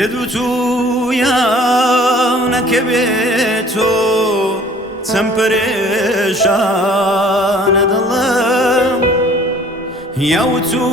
پێدوتو یانەکە بێتۆ چەند پەرێشانە دڵم یاوتو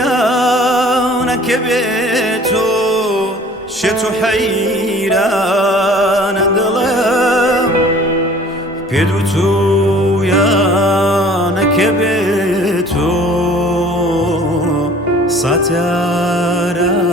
یانەکە بێتۆ شێت و حەیرانە دڵم پێدوتو یانەکە بێتۆ ساتارم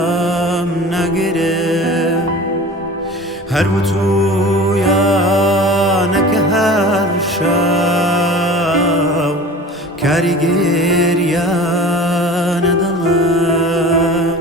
نەگرم هەر وتویانەکە هەر شەو کاریگەریانە دڵم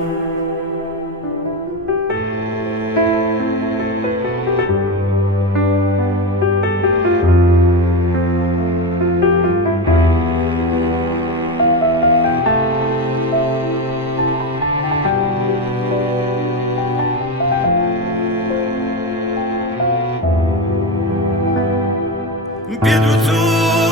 پێدوتو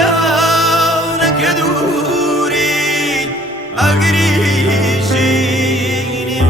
یانەکە دووری ئەگریژینی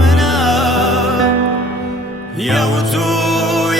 منە یاوتو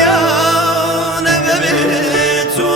یانەکە بێتۆ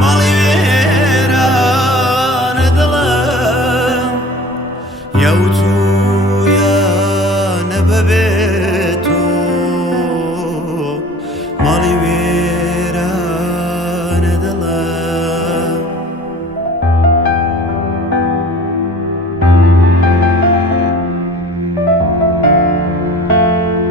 ماڵی وێرانە دڵم یاوتو یانەکە بێتۆ ماڵی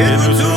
پێدوتو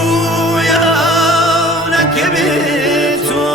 یانەکە بێتۆ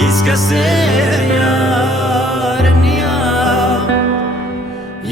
هیچ کەسێ یارم نییە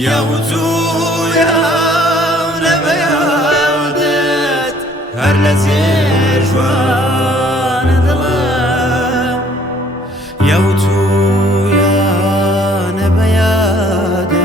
یاوتو یانە بەیادت هەر لە جێر جوانە دڵم یاوتو یانە بەیادت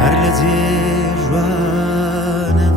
هەر لە جێر جوانە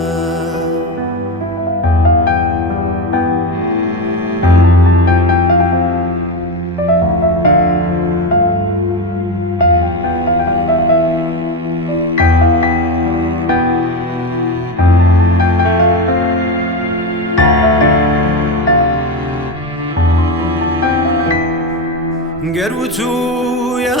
گەر وتویانە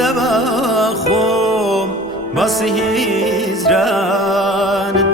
دەبا خۆم باسی هیجرانت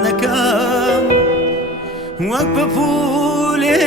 نەکەم وەک بە پولێشی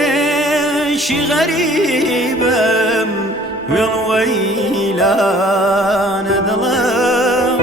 غەریبم وێڵ وەیلانە دڵم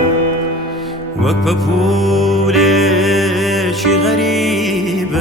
وەک بە پولێشی غەریبم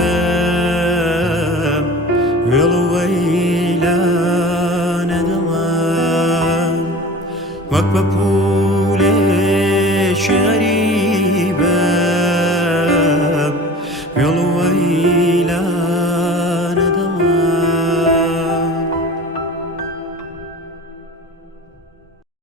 وێڵ وەیلانە دڵم وەک بە پولێشی غەریبم